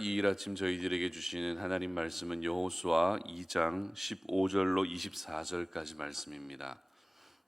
이 일 아침 저희들에게 주시는 하나님 말씀은 여호수아 2장 15절로 24절까지 말씀입니다.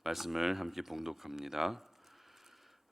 말씀을 함께 봉독합니다.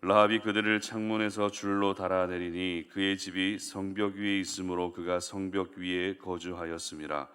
라합이 그들을 창문에서 줄로 달아내리니 그의 집이 성벽 위에 있으므로 그가 성벽 위에 거주하였음이라.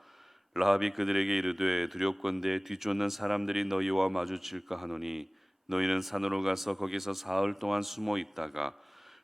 라합이 그들에게 이르되 두렵건대 뒤쫓는 사람들이 너희와 마주칠까 하노니 너희는 산으로 가서 거기서 사흘 동안 숨어 있다가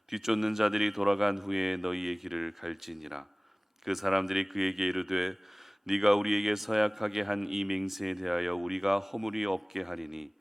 뒤쫓는 자들이 돌아간 후에 너희의 길을 갈지니라. 그 사람들이 그에게 이르되 네가 우리에게 서약하게 한 이 맹세에 대하여 우리가 허물이 없게 하리니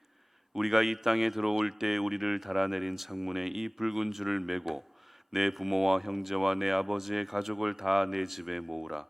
우리가 이 땅에 들어올 때 우리를 달아내린 창문에 이 붉은 줄을 매고 내 부모와 형제와 내 아버지의 가족을 다 내 집에 모으라.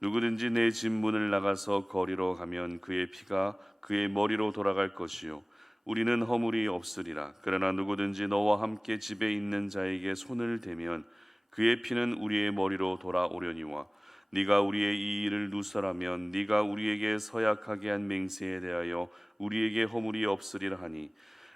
누구든지 내 집 문을 나가서 거리로 가면 그의 피가 그의 머리로 돌아갈 것이요 우리는 허물이 없으리라. 그러나 누구든지 너와 함께 집에 있는 자에게 손을 대면 그의 피는 우리의 머리로 돌아오려니와 네가 우리의 이 일을 누설하면 네가 우리에게 서약하게 한 맹세에 대하여 우리에게 허물이 없으리라 하니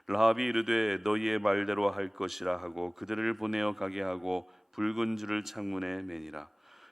라합이 이르되 너희의 말대로 할 것이라 하고 그들을 보내어 가게 하고 붉은 줄을 창문에 매니라.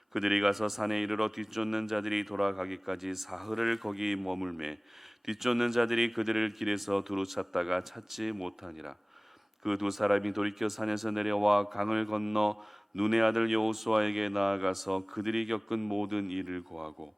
그들이 가서 산에 이르러 뒤쫓는 자들이 돌아가기까지 사흘을 거기 머물매 뒤쫓는 자들이 그들을 길에서 두루 찾다가 찾지 못하니라. 그 두 사람이 돌이켜 산에서 내려와 강을 건너 눈의 아들 여호수아에게 나아가서 그들이 겪은 모든 일을 고하고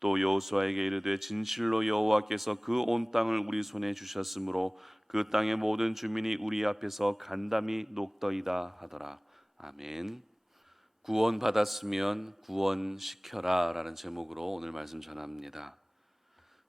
또 여호수아에게 이르되 진실로 여호와께서 그 온 땅을 우리 손에 주셨으므로 그 땅의 모든 주민이 우리 앞에서 간담이 녹더이다 하더라. 아멘. 구원받았으면 구원시켜라 라는 제목으로 오늘 말씀 전합니다.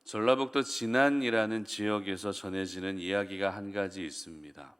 전라북도 진안이라는 지역에서 전해지는 이야기가 한 가지 있습니다.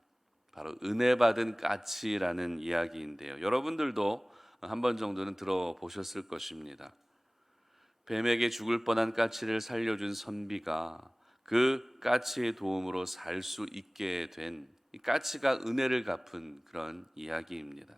바로 은혜 받은 까치라는 이야기인데요. 여러분들도 한 번 정도는 들어보셨을 것입니다. 뱀에게 죽을 뻔한 까치를 살려준 선비가 그 까치의 도움으로 살 수 있게 된 이 까치가 은혜를 갚은 그런 이야기입니다.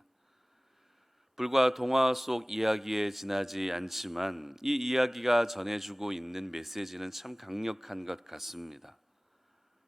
불과 동화 속 이야기에 지나지 않지만 이 이야기가 전해주고 있는 메시지는 참 강력한 것 같습니다.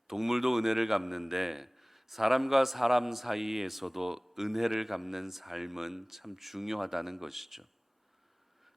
동물도 은혜를 갚는데 사람과 사람 사이에서도 은혜를 갚는 삶은 참 중요하다는 것이죠.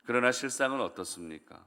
그러나 실상은 어떻습니까?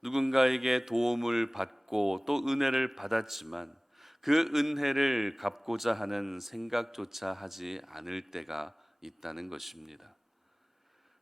누군가에게 도움을 받고 또 은혜를 받았지만 그 은혜를 갚고자 하는 생각조차 하지 않을 때가 있다는 것입니다.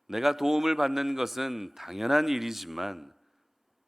내가 도움을 받는 것은 당연한 일이지만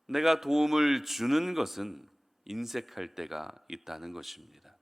내가 도움을 주는 것은 인색할 때가 있다는 것입니다.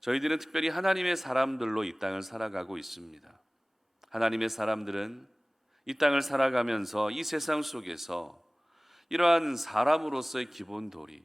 저희들은 특별히 하나님의 사람들로 이 땅을 살아가고 있습니다. 하나님의 사람들은 이 땅을 살아가면서 이 세상 속에서 이러한 사람으로서의 기본 도리,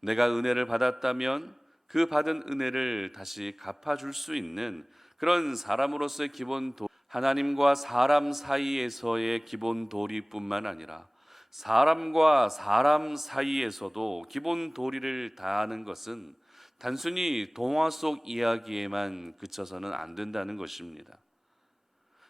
내가 은혜를 받았다면 그 받은 은혜를 다시 갚아줄 수 있는 그런 사람으로서의 기본 도리, 하나님과 사람 사이에서의 기본 도리뿐만 아니라 사람과 사람 사이에서도 기본 도리를 다하는 것은 단순히 동화 속 이야기에만 그쳐서는 안 된다는 것입니다.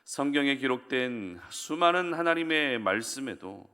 성경에 기록된 수많은 하나님의 말씀에도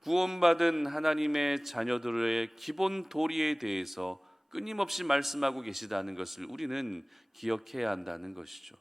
구원받은 하나님의 자녀들의 기본 도리에 대해서 끊임없이 말씀하고 계시다는 것을 우리는 기억해야 한다는 것이죠.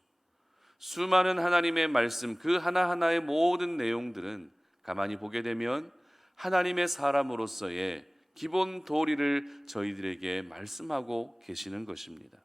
수많은 하나님의 말씀 그 하나하나의 모든 내용들은 가만히 보게 되면 하나님의 사람으로서의 기본 도리를 저희들에게 말씀하고 계시는 것입니다.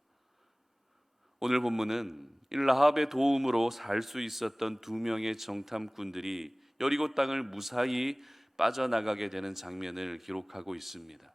오늘 본문은 라합의 도움으로 살 수 있었던 두 명의 정탐꾼들이 여리고 땅을 무사히 빠져나가게 되는 장면을 기록하고 있습니다.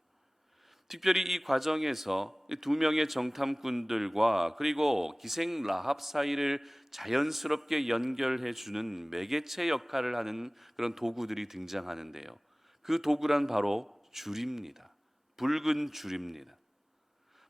특별히 이 과정에서 두 명의 정탐꾼들과 그리고 기생 라합 사이를 자연스럽게 연결해 주는 매개체 역할을 하는 그런 도구들이 등장하는데요. 그 도구란 바로 줄입니다. 붉은 줄입니다.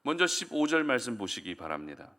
먼저 15절 말씀 보시기 바랍니다.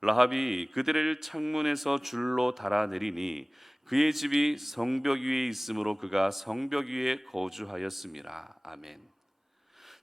라합이 그들을 창문에서 줄로 달아내리니 그의 집이 성벽 위에 있으므로 그가 성벽 위에 거주하였음이라. 아멘.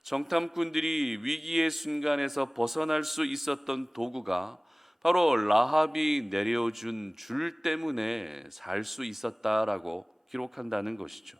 정탐꾼들이 위기의 순간에서 벗어날 수 있었던 도구가 바로 라합이 내려준 줄 때문에 살 수 있었다라고 기록한다는 것이죠.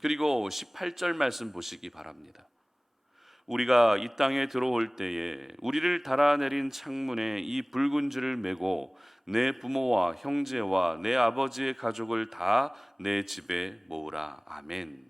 그리고 18절 말씀 보시기 바랍니다. 우리가 이 땅에 들어올 때에 우리를 달아내린 창문에 이 붉은 줄을 메고 내 부모와 형제와 내 아버지의 가족을 다 내 집에 모으라. 아멘.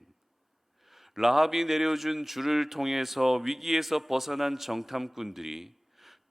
라합이 내려준 줄을 통해서 위기에서 벗어난 정탐꾼들이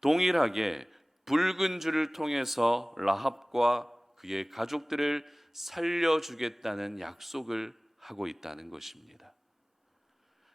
동일하게 붉은 줄을 통해서 라합과 그의 가족들을 살려주겠다는 약속을 하고 있다는 것입니다.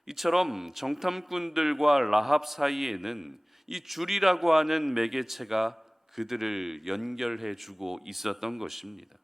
이처럼 정탐꾼들과 라합 사이에는 이 줄이라고 하는 매개체가 그들을 연결해 주고 있었던 것입니다.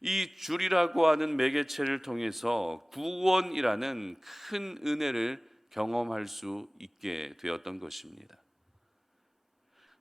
이 줄이라고 하는 매개체를 통해서 구원이라는 큰 은혜를 경험할 수 있게 되었던 것입니다.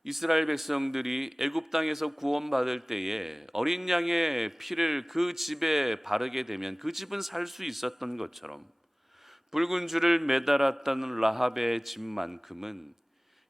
이스라엘 백성들이 애굽 땅에서 구원받을 때에 어린 양의 피를 그 집에 바르게 되면 그 집은 살 수 있었던 것처럼 붉은 줄을 매달았던 라합의 집만큼은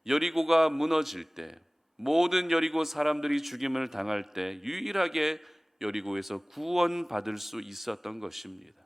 여리고가 무너질 때, 모든 여리고 사람들이 죽임을 당할 때 유일하게 여리고에서 구원받을 수 있었던 것입니다.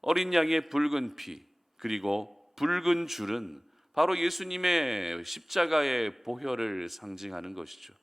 어린 양의 붉은 피 그리고 붉은 줄은 바로 예수님의 십자가의 보혈을 상징하는 것이죠.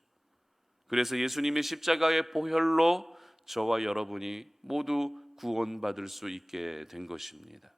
그래서 예수님의 십자가의 보혈로 저와 여러분이 모두 구원받을 수 있게 된 것입니다.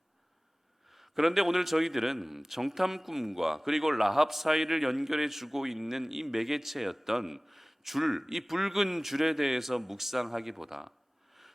그런데 오늘 저희들은 정탐꾼과 그리고 라합 사이를 연결해 주고 있는 이 매개체였던 줄, 이 붉은 줄에 대해서 묵상하기보다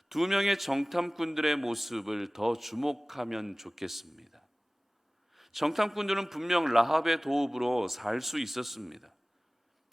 두 명의 정탐꾼들의 모습을 더 주목하면 좋겠습니다. 정탐꾼들은 분명 라합의 도읍으로 살 수 있었습니다.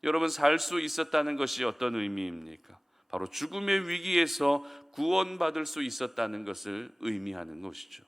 여러분, 살 수 있었다는 것이 어떤 의미입니까? 바로 죽음의 위기에서 구원받을 수 있었다는 것을 의미하는 것이죠.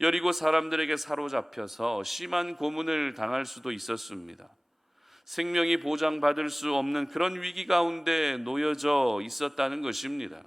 여리고 사람들에게 사로잡혀서 심한 고문을 당할 수도 있었습니다. 생명이 보장받을 수 없는 그런 위기 가운데 놓여져 있었다는 것입니다.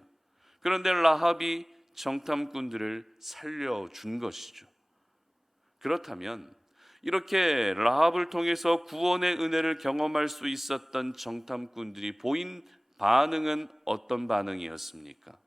그런데 라합이 정탐꾼들을 살려준 것이죠. 그렇다면 이렇게 라합을 통해서 구원의 은혜를 경험할 수 있었던 정탐꾼들이 보인 반응은 어떤 반응이었습니까?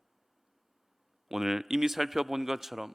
오늘 이미 살펴본 것처럼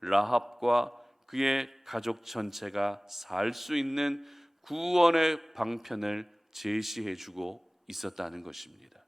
라합과 그의 가족 전체가 살 수 있는 구원의 방편을 제시해주고 있었다는 것입니다.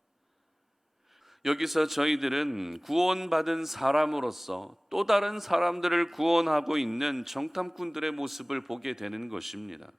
여기서 저희들은 구원받은 사람으로서 또 다른 사람들을 구원하고 있는 정탐꾼들의 모습을 보게 되는 것입니다.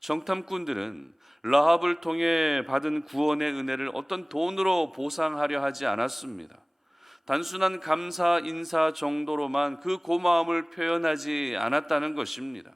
정탐꾼들은 라합을 통해 받은 구원의 은혜를 어떤 돈으로 보상하려 하지 않았습니다. 단순한 감사 인사 정도로만 그 고마움을 표현하지 않았다는 것입니다.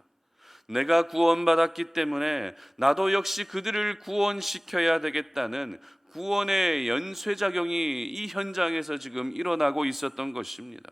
내가 구원받았기 때문에 나도 역시 그들을 구원시켜야 되겠다는 구원의 연쇄작용이 이 현장에서 지금 일어나고 있었던 것입니다.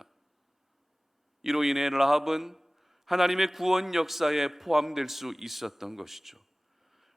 이로 인해 라합은 하나님의 구원 역사에 포함될 수 있었던 것이죠.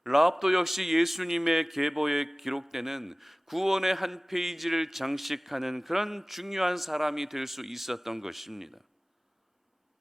라합도 역시 예수님의 계보에 기록되는 구원의 한 페이지를 장식하는 그런 중요한 사람이 될 수 있었던 것입니다.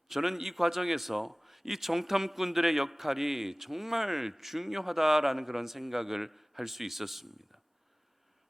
저는 이 과정에서 이 정탐꾼들의 역할이 정말 중요하다라는 그런 생각을 할 수 있었습니다.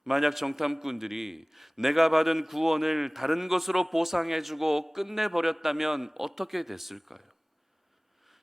만약 정탐꾼들이 내가 받은 구원을 다른 것으로 보상해주고 끝내버렸다면 어떻게 됐을까요?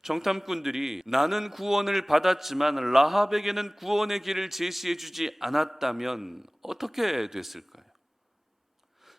정탐꾼들이 나는 구원을 받았지만 라합에게는 구원의 길을 제시해주지 않았다면 어떻게 됐을까요?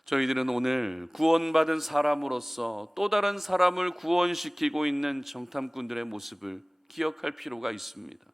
저희들은 오늘 구원받은 사람으로서 또 다른 사람을 구원시키고 있는 정탐꾼들의 모습을 기억할 필요가 있습니다.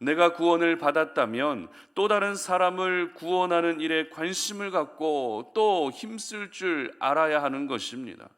내가 구원을 받았다면 또 다른 사람을 구원하는 일에 관심을 갖고 또 힘쓸 줄 알아야 하는 것입니다.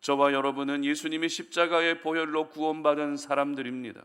저와 여러분은 예수님의 십자가의 보혈로 구원받은 사람들입니다.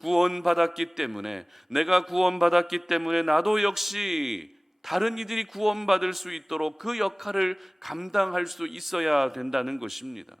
구원받았기 때문에, 내가 구원받았기 때문에 나도 역시 다른 이들이 구원받을 수 있도록 그 역할을 감당할 수 있어야 된다는 것입니다.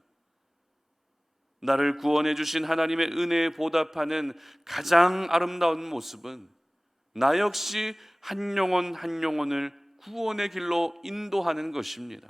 나를 구원해 주신 하나님의 은혜에 보답하는 가장 아름다운 모습은 나 역시 한 영혼 한 영혼을 구원의 길로 인도하는 것입니다.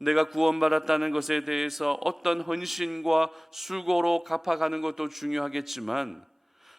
내가 구원받았다는 것에 대해서 어떤 헌신과 수고로 갚아가는 것도 중요하겠지만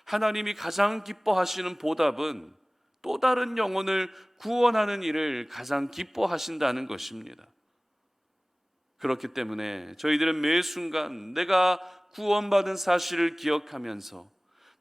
하나님이 가장 기뻐하시는 보답은 또 다른 영혼을 구원하는 일을 가장 기뻐하신다는 것입니다. 그렇기 때문에 저희들은 매 순간 내가 구원받은 사실을 기억하면서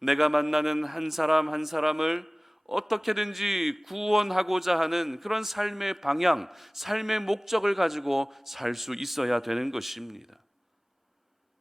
내가 만나는 한 사람 한 사람을 어떻게든지 구원하고자 하는 그런 삶의 방향, 삶의 목적을 가지고 살 수 있어야 되는 것입니다.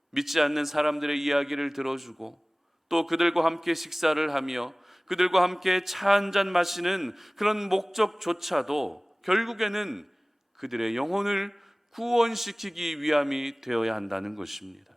믿지 않는 사람들의 이야기를 들어주고 또 그들과 함께 식사를 하며 그들과 함께 차 한 잔 마시는 그런 목적조차도 결국에는 그들의 영혼을 구원시키기 위함이 되어야 한다는 것입니다.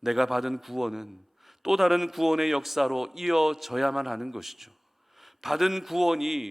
내가 받은 구원은 또 다른 구원의 역사로 이어져야만 하는 것이죠.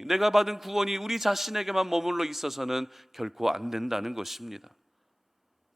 내가 받은 구원이 우리 자신에게만 머물러 있어서는 결코 안 된다는 것입니다.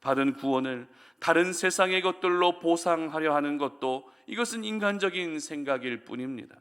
받은 구원을 다른 세상의 것들로 보상하려 하는 것도 이것은 인간적인 생각일 뿐입니다.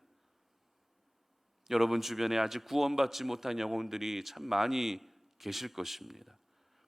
여러분 주변에 아직 구원받지 못한 영혼들이 참 많이 계실 것입니다.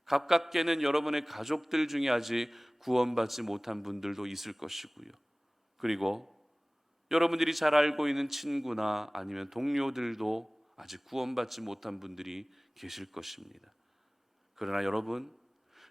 가깝게는 여러분의 가족들 중에 아직 구원받지 못한 분들도 있을 것이고요. 그리고 여러분들이 잘 알고 있는 친구나 아니면 동료들도 아직 구원받지 못한 분들이 계실 것입니다. 그러나 여러분,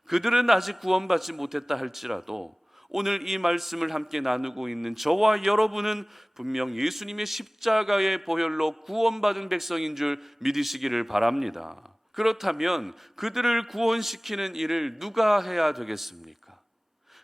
그들은 아직 구원받지 못했다 할지라도 오늘 이 말씀을 함께 나누고 있는 저와 여러분은 분명 예수님의 십자가의 보혈로 구원받은 백성인 줄 믿으시기를 바랍니다. 그렇다면 그들을 구원시키는 일을 누가 해야 되겠습니까?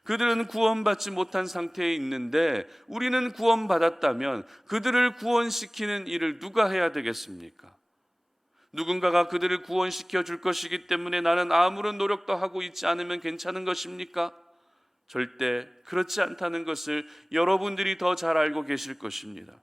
그들은 구원받지 못한 상태에 있는데 우리는 구원받았다면 그들을 구원시키는 일을 누가 해야 되겠습니까? 누군가가 그들을 구원시켜 줄 것이기 때문에 나는 아무런 노력도 하고 있지 않으면 괜찮은 것입니까? 절대 그렇지 않다는 것을 여러분들이 더 잘 알고 계실 것입니다.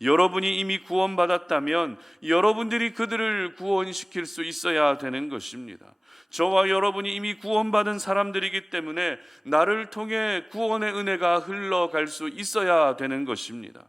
여러분이 이미 구원받았다면 여러분들이 그들을 구원시킬 수 있어야 되는 것입니다. 저와 여러분이 이미 구원받은 사람들이기 때문에 나를 통해 구원의 은혜가 흘러갈 수 있어야 되는 것입니다.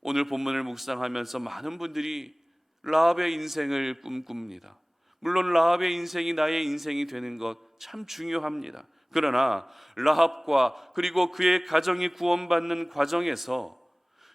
오늘 본문을 묵상하면서 많은 분들이 라합의 인생을 꿈꿉니다. 물론 라합의 인생이 나의 인생이 되는 것 참 중요합니다. 그러나 라합과 그리고 그의 가정이 구원받는 과정에서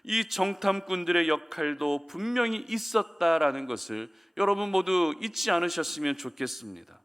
이 정탐꾼들의 역할도 분명히 있었다라는 것을 여러분 모두 잊지 않으셨으면 좋겠습니다.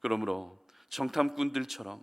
그러므로 정탐꾼들처럼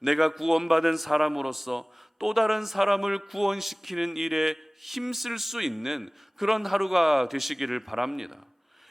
내가 구원받은 사람으로서 또 다른 사람을 구원시키는 일에 힘쓸 수 있는 그런 하루가 되시기를 바랍니다.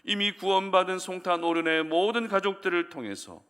이미 구원받은 송탄 오륜의 모든 가족들을 통해서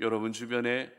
여러분 주변에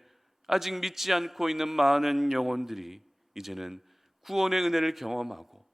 아직 믿지 않고 있는 많은 영혼들이 이제는 구원의 은혜를 경험하고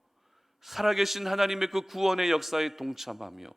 살아계신 하나님의 그 구원의 역사에 동참하며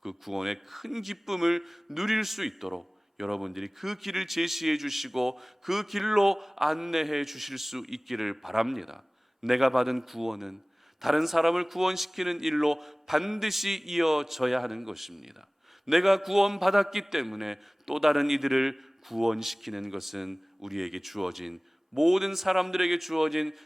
그 구원의 큰 기쁨을 누릴 수 있도록 여러분들이 그 길을 제시해 주시고 그 길로 안내해 주실 수 있기를 바랍니다. 내가 받은 구원은 다른 사람을 구원시키는 일로 반드시 이어져야 하는 것입니다. 내가 구원받았기 때문에 또 다른 이들을 구원시키는 것은 우리에게 주어진, 모든 사람들에게 주어진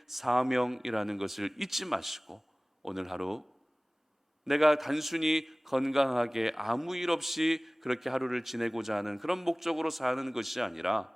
사명이라는 것을 잊지 마시고 오늘 하루 내가 단순히 건강하게 아무 일 없이 그렇게 하루를 지내고자 하는 그런 목적으로 사는 것이 아니라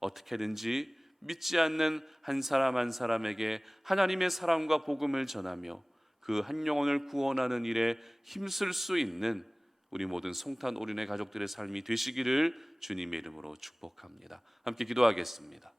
어떻게든지 믿지 않는 한 사람 한 사람에게 하나님의 사랑과 복음을 전하며 그 한 영혼을 구원하는 일에 힘쓸 수 있는 우리 모든 송탄 오륜의 가족들의 삶이 되시기를 주님의 이름으로 축복합니다. 함께 기도하겠습니다.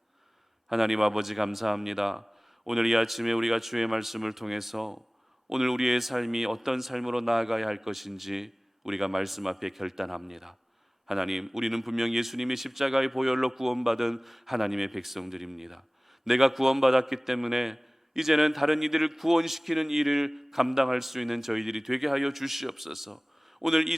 하나님 아버지 감사합니다. 오늘 이 아침에 우리가 주의 말씀을 통해서 오늘 우리의 삶이 어떤 삶으로 나아가야 할 것인지 우리가 말씀 앞에 결단합니다. 하나님, 우리는 분명 예수님의 십자가의 보혈로 구원받은 하나님의 백성들입니다. 내가 구원받았기 때문에 이제는 다른 이들을 구원시키는 일을 감당할 수 있는 저희들이 되게 하여 주시옵소서. 오늘 이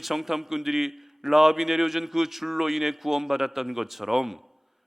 정탐꾼들이 라합이 내려준 그 줄로 인해 구원받았던 것처럼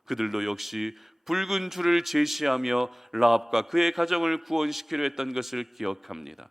그들도 역시 붉은 줄을 제시하며 라합과 그의 가정을 구원시키려 했던 것을 기억합니다.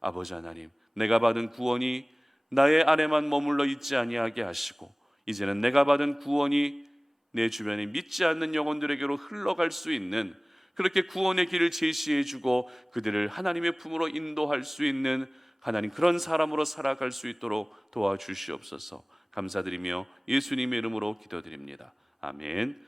아버지 하나님, 내가 받은 구원이 나의 안에만 머물러 있지 아니하게 하시고 이제는 내가 받은 구원이 내 주변에 믿지 않는 영혼들에게로 흘러갈 수 있는, 그렇게 구원의 길을 제시해주고 그들을 하나님의 품으로 인도할 수 있는 하나님, 그런 사람으로 살아갈 수 있도록 도와주시옵소서. 감사드리며 예수님의 이름으로 기도드립니다. 아멘.